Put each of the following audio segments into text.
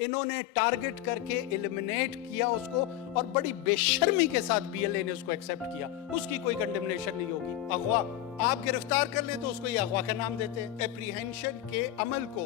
انہوں نے ٹارگٹ کر کے ایلیمنیٹ کیا اس کو، اور بڑی بے شرمی کے ساتھ بی ایل اے نے اس کو ایکسیپٹ کیا. اس کی کوئی کنڈمنیشن نہیں ہوگی. اغوا آپ گرفتار کر لیں تو اس کو یہ اغوا کا نام دیتے ہیں. اپریہنشن کے عمل کو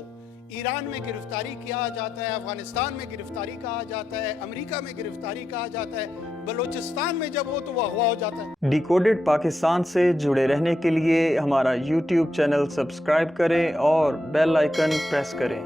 ایران میں گرفتاری کیا جاتا ہے، افغانستان میں گرفتاری کہا جاتا ہے، امریکہ میں گرفتاری کہا جاتا ہے، بلوچستان میں جب ہو تو وہ اغوا ہو جاتا ہے. ڈیکوڈڈ پاکستان سے جڑے رہنے کے لیے ہمارا یوٹیوب چینل سبسکرائب کریں اور بیل آئیکن پریس کریں.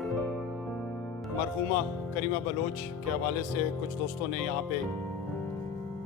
مرحومہ کریمہ بلوچ کے حوالے سے کچھ دوستوں نے یہاں پہ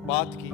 بات کی،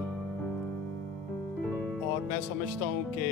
اور میں سمجھتا ہوں کہ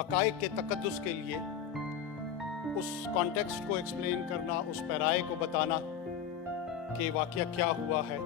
حقائق کے تقدس کے لیے اس کانٹیکسٹ کو ایکسپلین کرنا، اس پیرائے کو بتانا کہ واقعہ کیا ہوا ہے،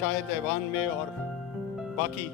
شاید ایوان میں اور باقی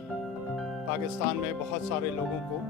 پاکستان میں بہت سارے لوگوں کو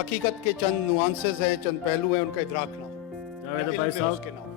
حقیقت کے چند نوانسز ہیں، چند پہلو ہیں، ان کا ادراک نہ ہو. اس کے نام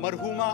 مرحومہ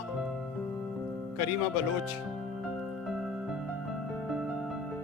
کریمہ بلوچ،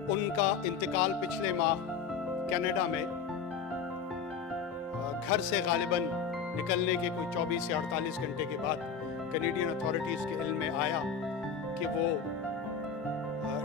ان کا انتقال پچھلے ماہ کینیڈا میں گھر سے غالباً نکلنے کے کوئی 24 یا 48 گھنٹے کے بعد کینیڈین اتھارٹیز کے علم میں آیا کہ وہ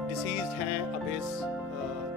ڈیسیزڈ ہیں، اب اس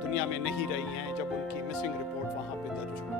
دنیا میں نہیں رہی ہیں، جب ان کی مسنگ رپورٹ وہاں پہ درج ہوئی.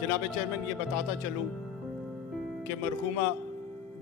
جناب چیئرمین، یہ بتاتا چلوں کہ مرحومہ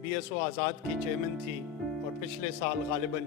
بی ایس او آزاد کی چیئرمین تھی، اور پچھلے سال غالباً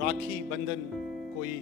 راکھی بندھن کوئی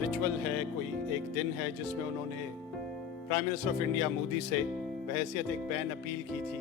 ریچول ہے، کوئی ایک دن ہے جس میں انہوں نے prime minister of India Modi سے بحیثیت ایک بین اپیل کی تھی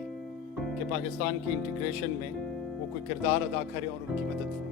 کہ پاکستان کی انٹیگریشن میں وہ کوئی کردار ادا کرے اور ان کی مدد فرمائے.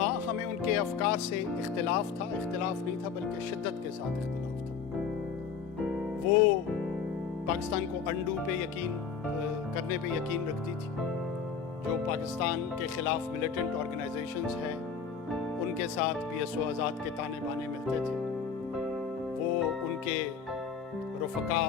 ہاں، ہمیں ان کے افکار سے اختلاف تھا، اختلاف نہیں تھا بلکہ شدت کے ساتھ اختلاف تھا. وہ پاکستان کو انڈو پہ یقین کرنے پہ یقین رکھتی تھی. جو پاکستان کے خلاف ملیٹنٹ آرگنائزیشنز ہیں ان کے ساتھ بی ایس او آزاد کے تانے بانے ملتے تھے. وہ ان کے رفقا،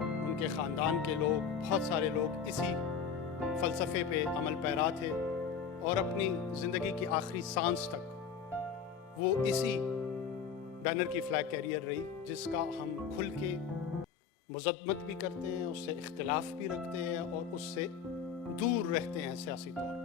ان کے خاندان کے لوگ، بہت سارے لوگ اسی فلسفے پہ عمل پیرا تھے، اور اپنی زندگی کی آخری سانس تک وہ اسی بینر کی فلیگ کیریئر رہی، جس کا ہم کھل کے مذمت بھی کرتے ہیں، اس سے اختلاف بھی رکھتے ہیں، اور اس سے دور رہتے ہیں سیاسی طور پہ.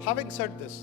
Having said this,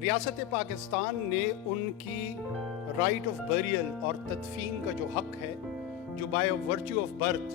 ریاست پاکستان نے ان کی رائٹ آف بیریل اور تدفین کا جو حق ہے، جو بائی ورچو آف برتھ،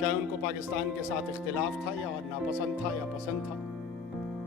چاہے ان کو پاکستان کے ساتھ اختلاف تھا یا ناپسند تھا یا پسند تھا،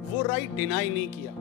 وہ رائٹ ڈینائی نہیں کیا.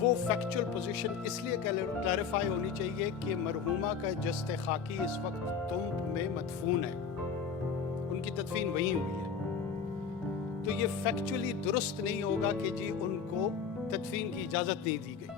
وہ فیکچول پوزیشن اس لیے کلیریفائی ہونی چاہیے کہ مرحومہ کا جسد خاکی اس وقت تمب میں مدفون ہے، ان کی تدفین وہیں ہوئی ہے. تو یہ فیکچولی درست نہیں ہوگا کہ جی ان کو تدفین کی اجازت نہیں دی گئی.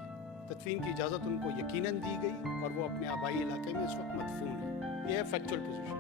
تدفین کی اجازت ان کو یقیناً دی گئی، اور وہ اپنے آبائی علاقے میں اس وقت مدفون ہے. یہ ہے فیکچول پوزیشن.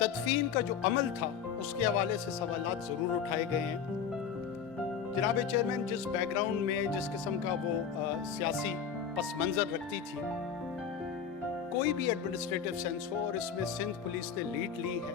تدفین کا جو عمل تھا اس کے حوالے سے سوالات ضرور اٹھائے گئے ہیں. جناب چیئرمین، جس بیک گراؤنڈ میں، جس قسم کا وہ سیاسی پس منظر رکھتی تھی، کوئی بھی ایڈمنسٹریٹو سینس ہو، اور اس میں سندھ پولیس نے لیڈ لی ہے،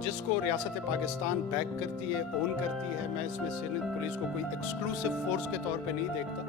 جس کو ریاست پاکستان بیک کرتی ہے، اون کرتی ہے. میں اس میں سندھ پولیس کو کوئی ایکسکلوسو فورس کے طور پہ نہیں دیکھتا.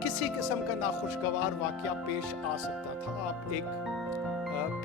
کسی قسم کا ناخوشگوار واقعہ پیش آ سکتا تھا. آپ ایک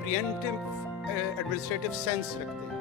پریمپٹیو ایڈمنسٹریٹو سینس رکھتے ہیں.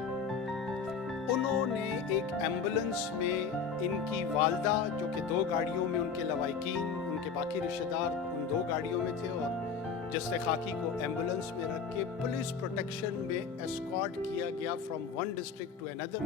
انہوں نے ایک ایمبولنس میں ان کی والدہ، جو کہ 2 گاڑیوں میں، ان کے لوائقین، ان کے باقی رشتہ دار ان 2 گاڑیوں میں تھے، اور جسد خاکی کو ایمبولنس میں رکھ کے پولیس پروٹیکشن میں اسکارٹ کیا گیا فرام ون ڈسٹرکٹ ٹو اندر.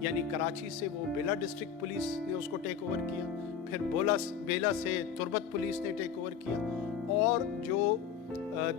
یعنی کراچی سے وہ بیلا ڈسٹرکٹ پولیس نے اس کو ٹیک اوور کیا، پھر بیلا سے تربت پولیس نے ٹیک اوور کیا، اور جو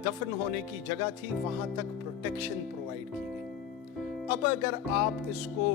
دفن ہونے کی جگہ تھی وہاں تک پروٹیکشن پرووائڈ کی گئی. اب اگر آپ اس کو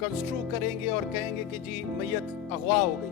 کنسٹرو کریں گے اور کہیں گے کہ جی میت اغوا ہو گئی،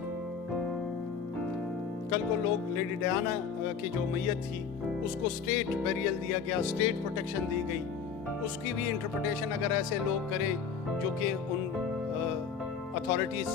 کل کو لوگ لیڈی ڈیانا کی جو میت تھی اس کو اسٹیٹ بیریل دیا گیا، اسٹیٹ پروٹیکشن دی گئی، اس کی بھی انٹرپریٹیشن اگر ایسے لوگ کریں جو کہ ان اتھارٹیز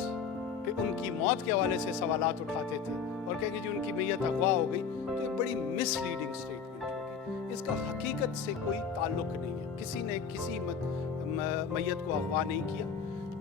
پہ ان کی موت کے حوالے سے سوالات اٹھاتے تھے اور کہیں کہ جی ان کی میت اغوا ہو گئی، تو یہ بڑی مس لیڈنگ اسٹیٹمنٹ ہوگی. اس کا حقیقت سے کوئی تعلق نہیں ہے. کسی نے کسی میت کو اغوا نہیں کیا.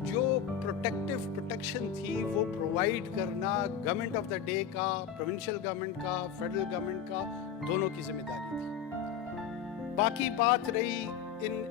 جو پروٹیکشن تھی وہ پرووائڈ کرنا گورنمنٹ آف دا ڈے کا، پروونشل گورنمنٹ کا، فیڈرل گورنمنٹ کا، دونوں کی ذمہ داری تھی. باقی بات رہی ان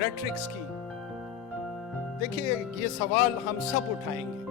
ریٹرکس کی. دیکھیے یہ سوال ہم سب اٹھائیں گے.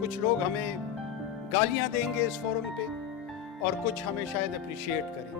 کچھ لوگ ہمیں گالیاں دیں گے اس فورم پہ اور کچھ ہمیں شاید اپریشیٹ کریں گے.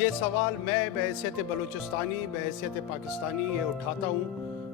یہ سوال میں بحیثیت بلوچستانی، بحیثیت پاکستانی یہ اٹھاتا ہوں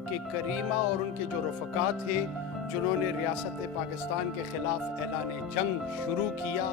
کہ کریمہ اور ان کے جو رفقا تھے جنہوں نے ریاست پاکستان کے خلاف اعلان جنگ شروع کیا،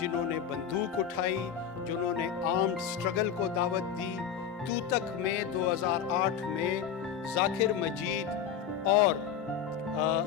جنہوں نے بندوق اٹھائی، جنہوں نے آرمڈ سٹرگل کو دعوت دی. توتک میں 2008 میں ذاکر مجید اور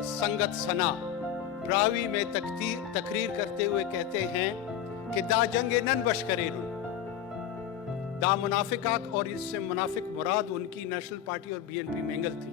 سنگت ثنا براوی میں تقریر کرتے ہوئے کہتے ہیں کہ دا جنگ نن بش کریرو، دا منافقات، اور اس سے منافق مراد ان کی نیشنل پارٹی اور بی این پی مینگل تھی.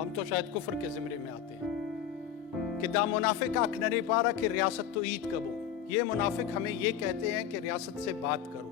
ہم تو شاید کفر کے زمرے میں آتے ہیں کہ دا منافقات ننے پارا کہ ریاست تو عید کب ہو. یہ منافق ہمیں یہ کہتے ہیں کہ ریاست سے بات کرو.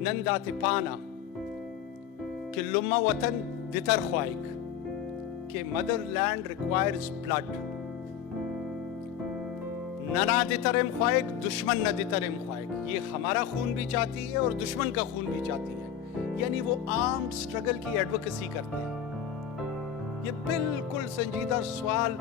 نندا تپانا کہ لما وطن دتر خواہک کہ مدر لینڈ ریکوائرز بلڈ. ننا دترم خواہک دشمن نہ دترم خواہک. یہ ہمارا خون بھی چاہتی ہے اور دشمن کا خون بھی چاہتی ہے. یعنی وہ آرمڈ سٹرگل کی ایڈوکیسی کرتے ہیں. یہ بالکل سنجیدہ سوال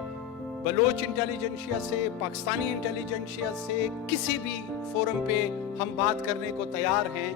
بلوچ انٹیلیجنشیا سے، پاکستانی انٹیلیجنشیا سے، کسی بھی فورم پہ ہم بات کرنے کو تیار ہیں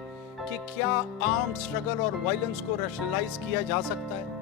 کہ کیا آرمڈ سٹرگل اور وائلنس کو ریشنلائز کیا جا سکتا ہے.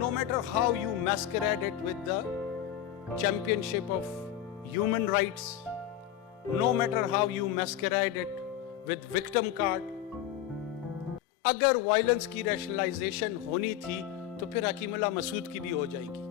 No matter how you masquerade it with the championship of human rights, no matter how you masquerade it with victim card, اگر وائلنس کی ریشنلائزیشن ہونی تھی تو پھر حکیم اللہ مسعود کی بھی ہو جائے گی.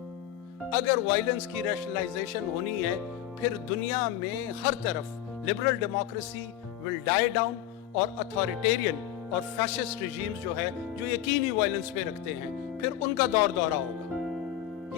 اگر وائلنس کی ریشنلائزیشن ہونی ہے پھر دنیا میں ہر طرف لبرل ڈیموکریسی ول ڈائی ڈاؤن اور اتھارٹیرین اور فیشسٹ ریجیمز جو ہے جو یقینی وائلنس پہ رکھتے ہیں پھر ان کا دور دورہ ہوگا.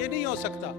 یہ نہیں ہو سکتا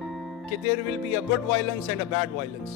کہ there will be a good violence and a bad violence.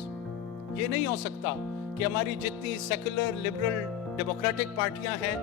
یہ نہیں ہو سکتا کہ ہماری جتنی سیکولر لبرل ڈیموکریٹک پارٹیاں ہیں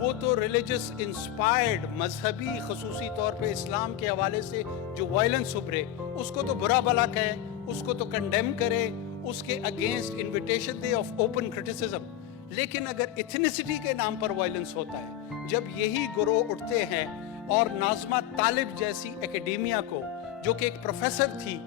وہ تو ریلیجس انسپائرڈ، مذہبی، خصوصی طور پہ اسلام کے حوالے سے جو وائلنس ابھرے اس کو تو برا بلا کہیں، اس کو تو کنڈیم کرے، اس کے against invitation they of open criticism. لیکن اگر ایتھنیسٹی کے نام پر وائلنس ہوتا ہے، جب یہی گروہ اٹھتے ہیں اور ناظمہ طالب جیسی اکیڈیمیا کو، جو کہ ایک پروفیسر تھی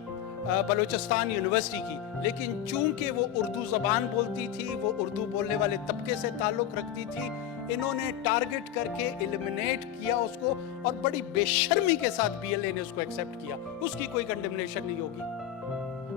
بلوچستان یونیورسٹی کی، لیکن چونکہ وہ اردو زبان بولتی تھی، وہ اردو بولنے والے طبقے سے تعلق رکھتی تھی، انہوں نے ٹارگٹ کر کے ایلیمنیٹ کیا اس کو اور بڑی بے شرمی کے ساتھ بی ایل اے نے اس کو ایکسیپٹ کیا. اس کی کوئی کنڈمنیشن نہیں ہوگی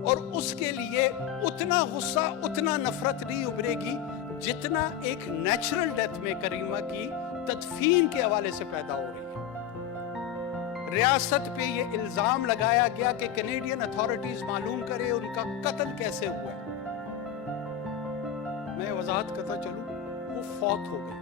اور اس کے لیے اتنا غصہ، اتنا نفرت نہیں ابھرے گی جتنا ایک نیچرل ڈیتھ میں کریمہ کی تدفین کے حوالے سے پیدا ہو رہی ہے. ریاست پہ یہ الزام لگایا گیا کہ کینیڈین اتھارٹیز معلوم کرے ان کا قتل کیسے ہوا ہے. میں وضاحت کرتا چلوں، وہ فوت ہو گئے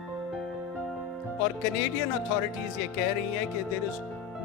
اور کینیڈین اتھارٹیز یہ کہہ رہی ہیں کہ there is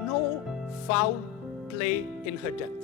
no foul play in her death.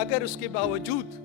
اگر اس کے باوجود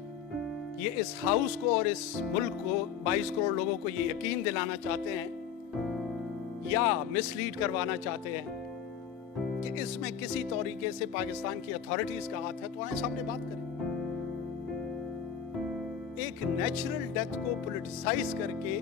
یہ اس ہاؤس کو اور اس ملک کو 22 کروڑ لوگوں کو یہ یقین دلانا چاہتے ہیں یا مس لیڈ کروانا چاہتے ہیں کہ اس میں کسی طریقے سے پاکستان کی اتھارٹیز کا ہاتھ ہے، تو آئیں سامنے بات کریں. ایک نیچرل ڈیتھ کو پولیٹیسائز کر کے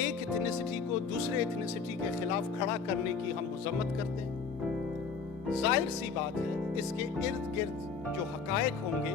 ایک ایتھنیسٹی کو دوسرے ایتھنیسٹی کے خلاف کھڑا کرنے کی ہم مذمت کرتے ہیں. ظاہر سی بات ہے اس کے ارد گرد جو حقائق ہوں گے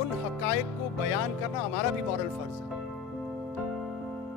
ان حقائق کو بیان کرنا ہمارا بھی مورل فرض ہے.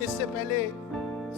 اس سے پہلے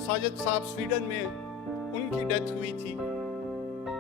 ساجد صاحب سویڈن میں ان کی ڈیتھ ہوئی تھی،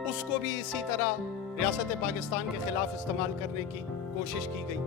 اس کو بھی اسی طرح ریاست پاکستان کے خلاف استعمال کرنے کی کوشش کی گئی.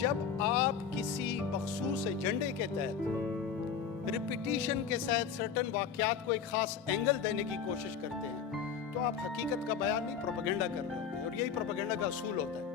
جب آپ کسی مخصوص ایجنڈے کے تحت ریپیٹیشن کے ساتھ سرٹن واقعات کو ایک خاص اینگل دینے کی کوشش کرتے ہیں تو آپ حقیقت کا بیان نہیں، پروپیگنڈا کر رہے ہوتے ہیں، اور یہی پروپیگنڈا کا اصول ہوتا ہے.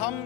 ہم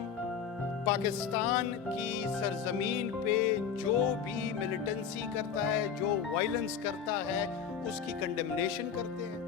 پاکستان کی سرزمین پہ جو بھی ملیٹنسی کرتا ہے، جو وائلنس کرتا ہے، اس کی کنڈمنیشن کرتے ہیں.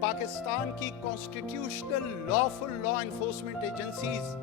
پاکستان کی constitutional lawful law enforcement agencies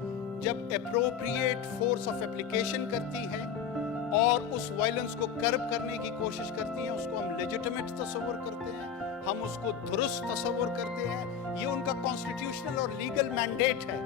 جب اپروپریٹ فورس آف اپلیکیشن کرتی ہیں اور اس وائلنس کو کرب کرنے کی کوشش کرتی ہیں، اس کو ہم لیجٹمیٹ تصور کرتے ہیں، ہم اس کو درست تصور کرتے ہیں، یہ ان کا کانسٹیٹیوشنل اور لیگل مینڈیٹ ہے۔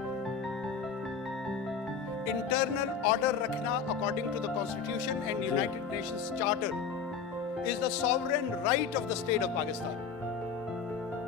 انٹرنل آرڈر رکھنا according to the constitution and United Nations charter is the sovereign right of the state of Pakistan.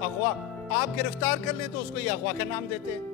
اغوا آپ گرفتار کر لیں تو اس کو یہ اغوا کا نام دیتے ہیں۔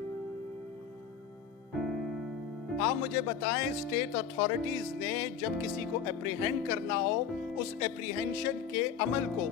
آپ مجھے بتائیں اسٹیٹ اتھارٹیز نے جب کسی کو اپریہینڈ کرنا ہو، اس اپریہینشن کے عمل کو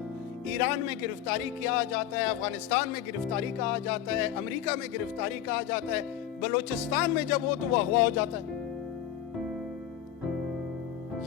ایران میں گرفتاری کیا جاتا ہے، افغانستان میں گرفتاری کہا جاتا ہے، امریکہ میں گرفتاری کہا جاتا ہے، بلوچستان میں جب ہو تو وہ اغوا ہو جاتا ہے۔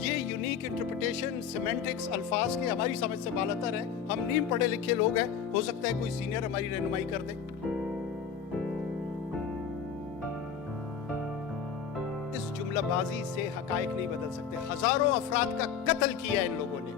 یہ یونیک انٹرپریٹیشن سیمینٹکس الفاظ کے ہماری سمجھ سے بالاتر ہیں، ہم نیم پڑھے لکھے لوگ ہیں، ہو سکتا ہے کوئی سینئر ہماری رہنمائی کر دے۔ اس جملہ بازی سے حقائق نہیں بدل سکتے۔ ہزاروں افراد کا قتل کیا ان لوگوں نے،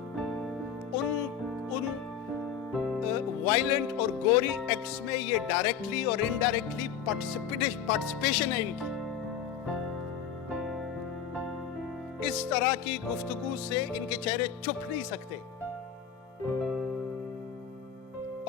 ان وائلنٹ اور گوری ایکٹس میں یہ ڈائریکٹلی اور انڈائریکٹلی پارٹیسپیشن ہے ان کی۔ اس طرح کی گفتگو سے ان کے چہرے چھپ نہیں سکتے،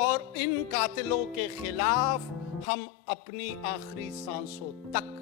اور ان قاتلوں کے خلاف ہم اپنی آخری سانسوں تک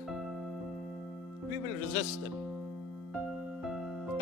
we will resist them,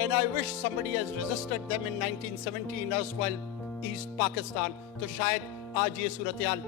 and I wish somebody has resisted them in 1970 in erstwhile East Pakistan, تو شاید آج یہ صورتحال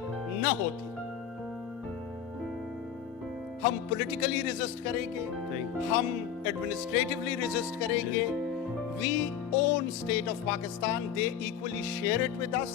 نہ ہوتی۔ ہم پولیٹیکلی ریزسٹ کریں گے، ہم ایڈمنسٹریٹولی ریزسٹ کریں گے۔ We own state of Pakistan, they equally share it with us،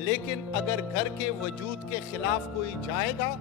لیکن اگر گھر کے وجود کے خلاف کوئی جائے گا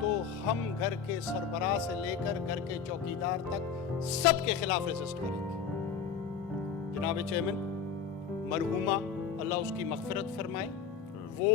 تو ہم گھر کے سربراہ سے لے کر گھر کے چوکیدار تک سب کے خلاف ریزسٹ کریں گے۔ جناب چیئرمین، مرحومہ اللہ اس کی مغفرت فرمائے، وہ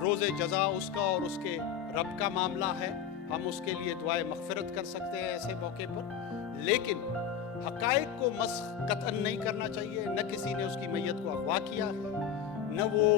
روز جزا اس کا اور اس کے رب کا معاملہ ہے، ہم اس کے لیے دعائے مغفرت کر سکتے ہیں ایسے موقع پر، لیکن حقائق کو مسخ قطعاً نہیں کرنا چاہیے۔ نہ کسی نے اس کی میت کو اغوا کیا ہے، نہ وہ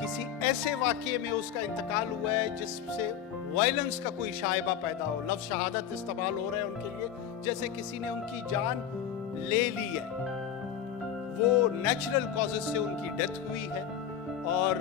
کسی ایسے واقعے میں اس کا انتقال ہوا ہے جس سے وائلنس کا کوئی شائبہ پیدا ہو۔ لفظ شہادت استعمال ہو رہا ہے ان کے لیے جیسے کسی نے ان کی جان لے لی ہے۔ وہ نیچرل کازز سے ان کی ڈیتھ ہوئی ہے، اور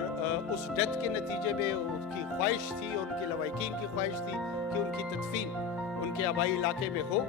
اس ڈیتھ کے نتیجے میں ان کی خواہش تھی، اور ان کے لواحقین کی خواہش تھی کہ ان کی تدفین ان کے آبائی علاقے میں ہو،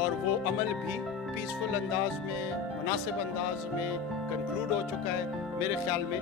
اور وہ عمل بھی پیسفل انداز میں، مناسب انداز میں کنکلوڈ ہو چکا ہے۔ میرے خیال میں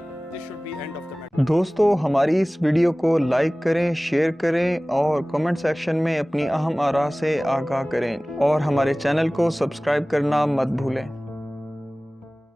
دوستو ہماری اس ویڈیو کو لائک کریں، شیئر کریں اور کمنٹ سیکشن میں اپنی اہم آراء سے آگاہ کریں، اور ہمارے چینل کو سبسکرائب کرنا مت بھولیں۔